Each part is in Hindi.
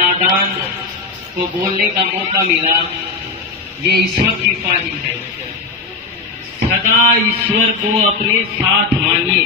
नादान को बोलने का मौका मिला, ये ईश्वर की कृपा ही है। सदा ईश्वर को अपने साथ मानिए।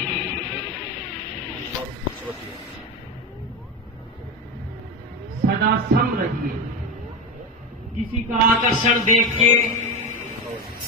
सदा सम रहिए। किसी का आकर्षण देख के,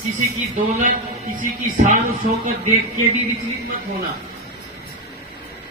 किसी की दौलत, किसी की शान शौकत देख के भी विचलित मत होना,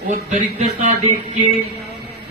और दरिद्रता देख के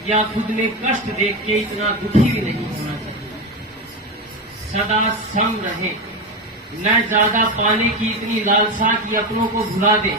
या खुद में कष्ट देख के इतना दुखी भी नहीं होना चाहिए। सदा सम रहे, न ज्यादा पाने की इतनी लालसा कि अपनों को भुला दे,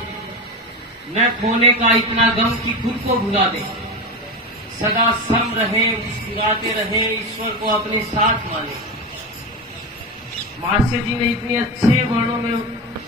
न खोने का इतना गम कि खुद को भुला दे। सदा सम रहे, मुस्कुराते रहे, ईश्वर को अपने साथ माने। महर्षि जी ने इतने अच्छे वर्णों में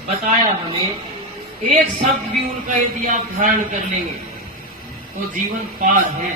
बताया हमें, एक शब्द भी उनका यदि आप धारण कर लेंगे तो जीवन पार है।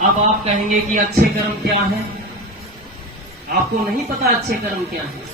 अब आप कहेंगे कि अच्छे कर्म क्या है? आपको नहीं पता अच्छे कर्म क्या है?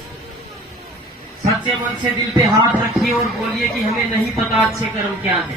सच्चे मन से दिल पे हाथ रखिए और बोलिए कि हमें नहीं पता अच्छे कर्म क्या है।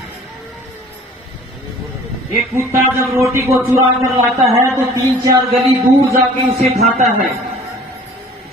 एक कुत्ता जब रोटी को चुरा कर लाता है तो 3-4 गली दूर जाके उसे खाता है,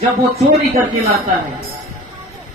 जब वो चोरी करके लाता है।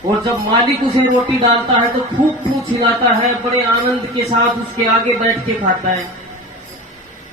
और जब मालिक उसे रोटी डालता है तो खूब पूछ हिलाता है, बड़े आनंद के साथ उसके आगे बैठ के खाता है।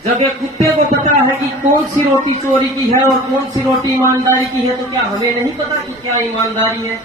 जब एक कुत्ते को पता है कि कौन सी रोटी चोरी की है और कौन सी रोटी ईमानदारी की है, तो क्या हमें नहीं पता कि क्या ईमानदारी है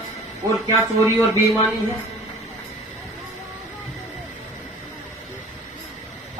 और क्या चोरी और बेईमानी है?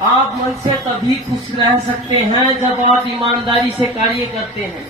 आप मन से तभी खुश रह सकते हैं जब आप ईमानदारी से कार्य करते हैं,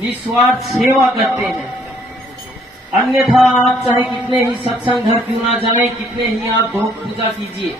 निस्वार्थ सेवा करते हैं। अन्यथा आप चाहे कितने ही सत्संग घर क्यों ना जाएं, कितने ही आप भोग पूजा कीजिए,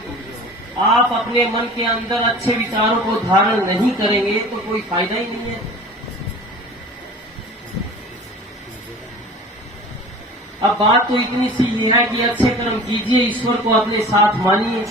आप अपने मन के अंदर अच्छे विचारों को धारण नहीं करेंगे तो कोई फायदा ही नहीं है। अब बात तो इतनी सी ही है कि अच्छे कर्म कीजिए, ईश्वर को अपने साथ मानिए।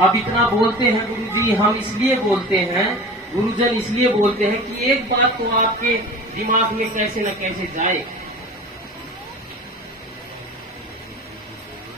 अब इतना बोलते हैं गुरुजी, हम इसलिए बोलते हैं, गुरुजन इसलिए बोलते हैं कि एक बात तो आपके दिमाग में कैसे न कैसे जाए।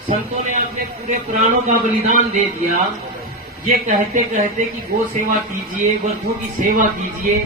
संतों ने अपने पूरे प्राणों का बलिदान दे दिया, ये कहते कहते कि गौ सेवा कीजिए, वृद्धों की सेवा कीजिए।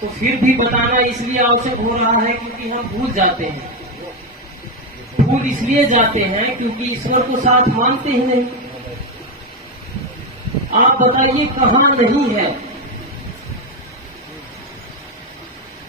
तो फिर भी बताना इसलिए आवश्यक हो रहा है क्योंकि हम भूल जाते हैं। भूल इसलिए जाते हैं क्योंकि ईश्वर को साथ मानते ही नहीं। आप बताइए कहाँ नहीं है?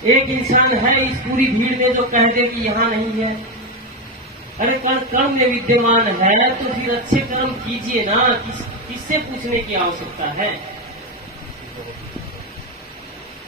एक इंसान है इस पूरी भीड़ में जो कह दे कि यहाँ नहीं है। अरे कर्म में विद्यमान है तो फिर अच्छे कर्म कीजिए ना, किससे पूछने की आवश्यकता है?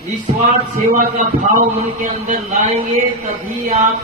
निस्वार्थ सेवा का भाव मन के अंदर लाएंगे तभी आप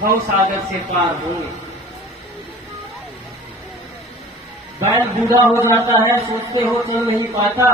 भव सागर से पार होंगे। बैल बूढ़ा हो जाता है, सोचते हो चल नहीं पाता,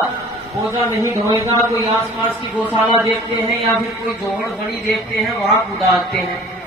बोझा नहीं ढोएगा, कोई आसपास की गौशाला देखते हैं या फिर कोई जोहड़ बड़ी देखते हैं, वहां कूदा आते हैं।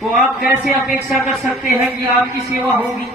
तो आप कैसे अपेक्षा कर सकते हैं कि आपकी सेवा होगी?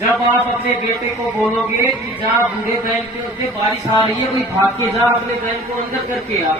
जब आप अपने बेटे को बोलोगे कि जा बूढ़े बैल के ऊपर बारिश आ रही है, कोई भाग के जा अपने बैल को अंदर करके आ,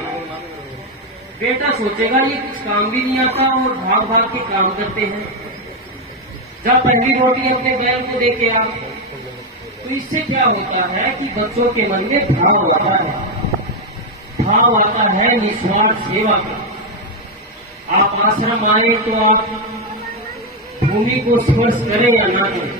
बेटा सोचेगा ये कुछ काम भी नहीं आता और भाग भाग के काम करते हैं। जब पहली रोटी अपने बैल को दे के आ, तो इससे क्या होता है कि बच्चों के मन में भाव आता है, भाव आता है निस्वार्थ सेवा का। आप आश्रम आए तो आप भूमि को स्पर्श करें या ना करें,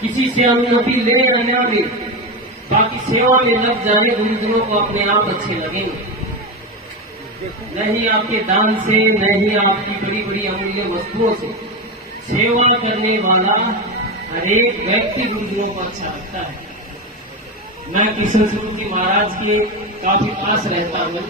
किसी से अनुमति ले या ना ले, बाकी सेवा में लग जाने गुरुजनों को अपने आप अच्छे लगेंगे। नहीं आपके दान से, नहीं आपकी बड़ी बड़ी अमूल्य वस्तुओं से, सेवा करने वाला हर एक व्यक्ति गुरुजनों को अच्छा लगता है। मैं कृष्ण स्वरूप जी महाराज के काफी पास रहता हूँ,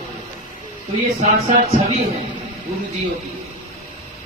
तो ये साक्षात छवि है गुरु जियों की,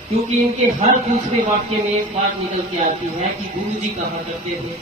क्योंकि इनके हर दूसरे वाक्य में एक बात निकल के आती है कि गुरु जी कहा करते थे,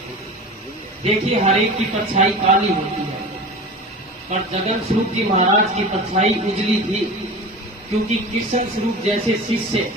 देखिए हर एक की परछाई काली होती है, पर जगन स्वरूप जी महाराज की परछाई उजली थी, क्योंकि कृष्ण स्वरूप जैसे शिष्य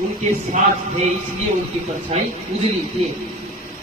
उनके साथ थे, इसलिए उनकी परछाई उजली थी।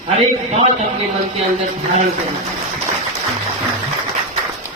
हर एक बात अपने मन के अंदर धारण करना।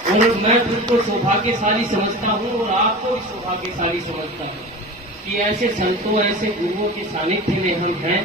और मैं खुद को सौभाग्यशाली समझता हूँ और आपको भी सौभाग्यशाली समझता हूँ कि ऐसे संतों ऐसे गुरुओं के सानिध्य में हम हैं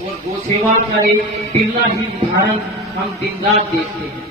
और गौ सेवा का एक बिरला ही उदाहरण हम दिन रात देखते हैं।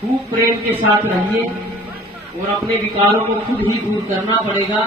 खूब प्रेम के साथ रहिए और अपने विकारों को खुद ही दूर करना पड़ेगा।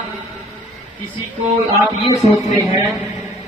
किसी को आप ये सोचते हैं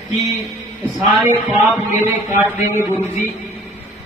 कि सारे पाप मेरे काट देंगे गुरुजी,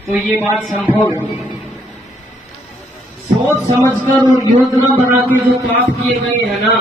तो ये बात संभव नहीं। सोच समझकर और योजना बना के जो पाप किए गए हैं ना,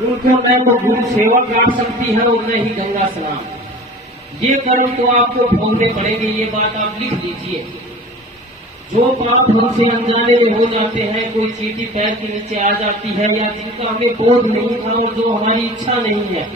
उनको न तो गुरु सेवा काट सकती है और न ही गंगा स्नान। ये कर्म तो आपको भोगने पड़ेंगे, ये बात आप लिख लीजिए। जो पाप हमसे अनजाने में हो जाते हैं, कोई चींटी पैर के नीचे आ जाती है या जिनका हमें बोध नहीं था और जो हमारी इच्छा नहीं है,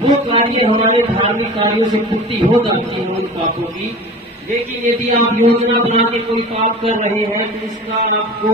वो कार्य हमारे धार्मिक कार्यों से पूर्ति हो जाती है उन पापों की। लेकिन यदि आप योजना बना के कोई पाप कर रहे हैं तो इसका आपको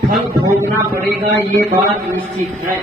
फल भोगना पड़ेगा, ये बात निश्चित है।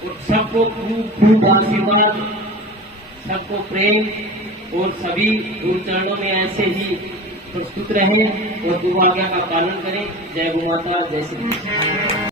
और सबको खूब खूब आशीर्वाद, सबको प्रेम और सभी गुरु चरणों में ऐसे ही प्रस्तुत रहें और गुरु आज्ञा का पालन करें। जय गौ माता, जय श्री कृष्ण।